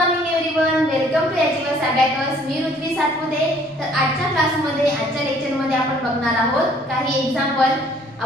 Morning everyone, welcome to HS abacus. मी ऋत्वी सातपुते। तर आजच्या क्लासमध्ये आजच्या लेक्चरमध्ये आपण बघणार आहोत काही एग्जांपल।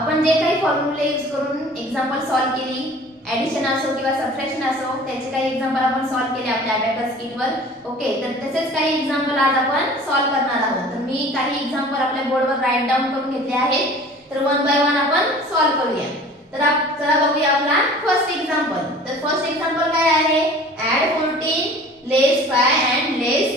आपण जे काही फॉर्म्युले यूज करून एग्जांपल सॉल्व केली, ॲडिशन असो किंवा सबट्रॅक्शन असो, त्याचे काही एग्जांपल आपण सॉल्व केले आपल्या अबॅकस किटवर। ओके, तर तसेच काही एग्जांपल आज आपण सॉल्व करणार आहोत। तर मी काही एग्जांपल आपल्या बोर्डवर राईट डाऊन करून घेतले आहेत, तर वन बाय वन आपण सॉल्व करूया। तर चला बघूया आपला फर्स्ट एग्जांपल। तर फर्स्ट एग्जांपल काय आहे? Add 14 less 5 and less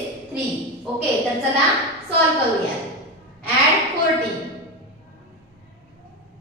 3। Okay, तर चला सॉल्व करूया। Add 14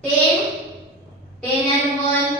10 10 and 1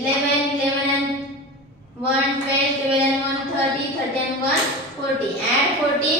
11 11 and 1 12 12 and 1 30 30 and 1 40। Add 14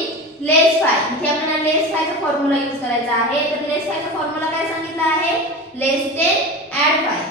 less 5। इथे आपल्याला लेस 5 चा फॉर्म्युला यूज करायचा आहे। तर लेस 5 चा फॉर्म्युला काय सांगितला आहे? Less 10 add 5,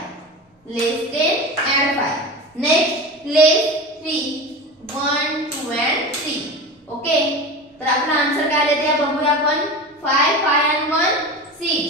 less 10 add 5। Next less 3 1 2 and 3। Okay, तर आपला आन्सर काय आले ते बघूया आपण। 5 5 and 1 6।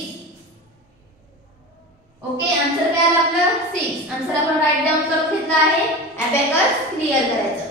ओके, आन्सर काय आलं आपलं? 6। आन्सर आपण राईट डाऊन करून घेतला आहे, अबॅकस क्लिअर करायचं।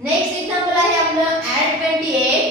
नेक्स्ट एग्जांपल आहे आपलं ऍड 28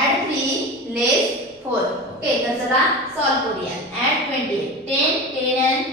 add 3 लेस 4। ओके, तर चला सॉल्व करूया। Add 28 10 10 and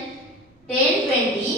10 20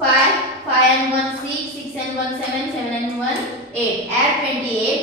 5 5 and 1 6 6 and 1 7 7 and 1 8। Add 28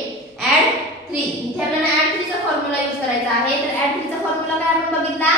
add 3। इथे आपल्याला ऍड 3 चा फॉर्म्युला यूज करायचा आहे। तर ऍड 3 चा फॉर्म्युला काय आपण बघितला?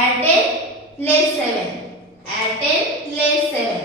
ऍड 10 लेस 7। ऍड 10 लेस 7।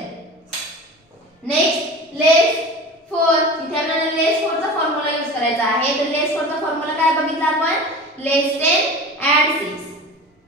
नेक्स्ट लेस 4। इथे आपल्याला लेस 4 चा फॉर्म्युला यूज करायचा आहे। तर लेस 4 चा फॉर्म्युला काय बघितला आपण? लेस 10 ऍड 6।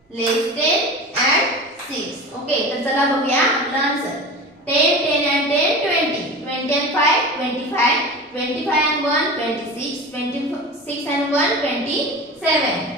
Less 10 add 6। ओके, तर चला बघूया आपला answer. 10 10 and 10 20 20 and 5 25 25 and 1 26 26 and 1 27।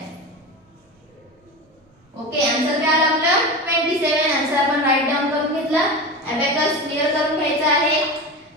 Okay, answer काय आलं आपलं? 27। आन्सर आपण राईट डाऊन करून घेतला, अबॅकस क्लिअर करून घ्यायचा आहे।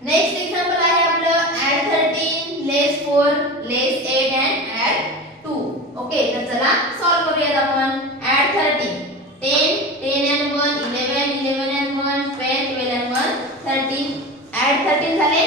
नेक्स्ट एग्जांपल आहे आपलं add 13 less 4 less 8 and add 2। Okay, तर चला सॉल्व करूया आपण। Add 13 10 10 and 1 11 11 and 1 12 12 and 1 13। Add 13 झाले।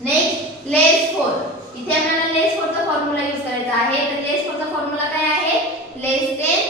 नेक्स्ट लेस 4। इथे आपल्याला लेस 4 चा फॉर्म्युला यूज करायचा आहे। तर लेस 4 चा फॉर्म्युला काय आहे? Less 10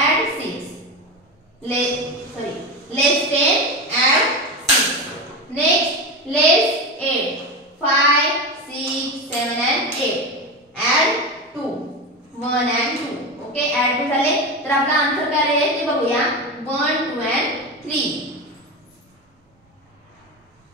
add 6। Less 10 add 6। Next less 8 5 6 7 and 8। Add 2 1 and 2। Okay, add 2 झाले। तर आपला आन्सर काय आहे ते बघूया। 1 2 and 3।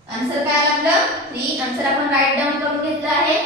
आन्सर काय आलं आपलं? 3। आन्सर आपण राईट डाऊन करून घेतला आहे,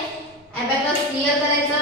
अबॅकस क्लिअर करायचं।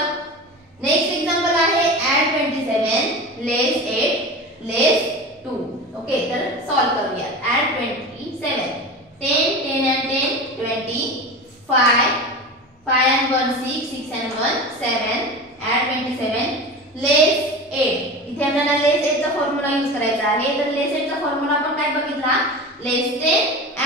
नेक्स्ट एग्जांपल आहे ऍड 27 लेस 8 लेस 2। ओके, तर सॉल्व करूया। Add 27 10 10 and 10 20 5 5 and 1 6 6 and 1 7। Add 27 लेस 8। इथे आपल्याला लेस 8 चा फॉर्म्युला यूज करायचा आहे। तर लेस 8 चा फॉर्म्युला आपण काय बघितला? Less 10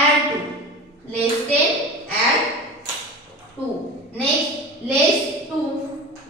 add 2। Less 10 add 2। Next less 2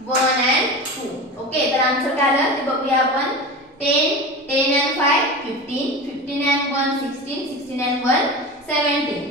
1 and 2। Okay, तर आन्सर काय आलं ते बघूया आपण। 10 10 and 5 15 15 and 1 16 16 and 1 17।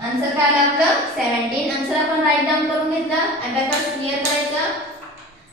आन्सर काय आलं आपलं? 17। आन्सर आपण राईट डाऊन करून घेतलं, अबॅकस क्लिअर करायचं।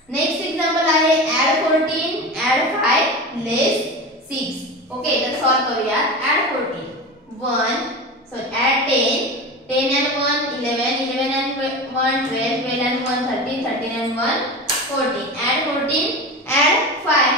नेक्स्ट एग्जांपल आहे ऍड 14 ऍड 5 लेस 6। ओके, तर सॉल्व करूया। Add 14 add 10 10 and 1 11 11 and 1 12 12 and 1 13 13 and 1 14। Add 14 add 5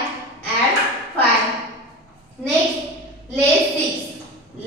add 5। Next less 6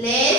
less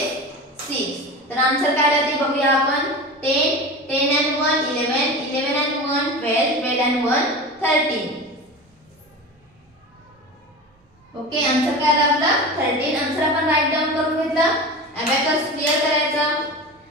6। तर आन्सर काय आलं ते बघूया आपण। 10 10 and 1 11 11 and 1 12 12 and 1 13। Okay, answer काय आलं आपलं? 13। आन्सर आपण राईट डाऊन करून घेतलं, अबॅकस क्लिअर करायचं।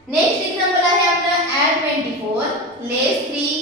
नेक्स्ट एक्झाम्पल आहे आपलं add 24 less 3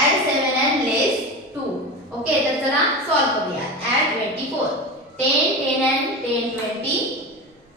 add 7 and less 2। Okay, तर चला सॉल्व करूया। Add 24 10 10 and 10 20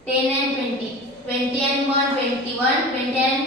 10 and 20 20 and 1 21 20 and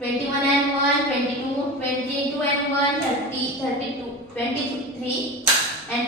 21 and 1 22 22 and 1 30 32 23 and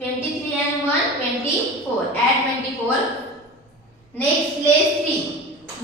23 and 1 24। add 24 next less 3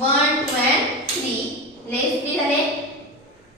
1 2 and 3 लेस 3 झाले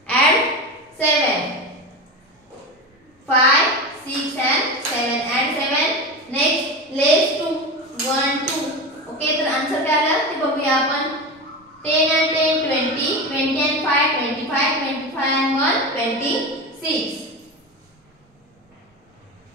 add 7 5 6 and 7 add 7 next less 2 1 2 okay तर आन्सर काय आलं ते बघूया आपण 10 and 10 20 20 and 5 25 25 and 1 26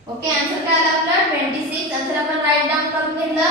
okay answer काय आलं आपलं 26 आन्सर आपण राईट डाउन करून घेतलं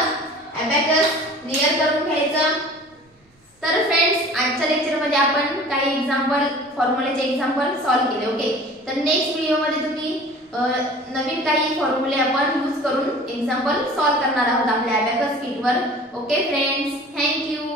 अबॅकस क्लिअर करून घ्यायचं तर फ्रेंड्स आजच्या लेक्चर मध्ये आपण काही एक्झाम्पल फॉर्म्युलेचे एक्झाम्पल सॉल्व केले ओके तर नेक्स्ट व्हिडिओ मध्ये तुम्ही नवीन काही फॉर्म्युले आपण यूज करून एक्झाम्पल सॉल्व करणार आहोत आपल्या अबॅकस किट वर ओके फ्रेंड्स थँक यू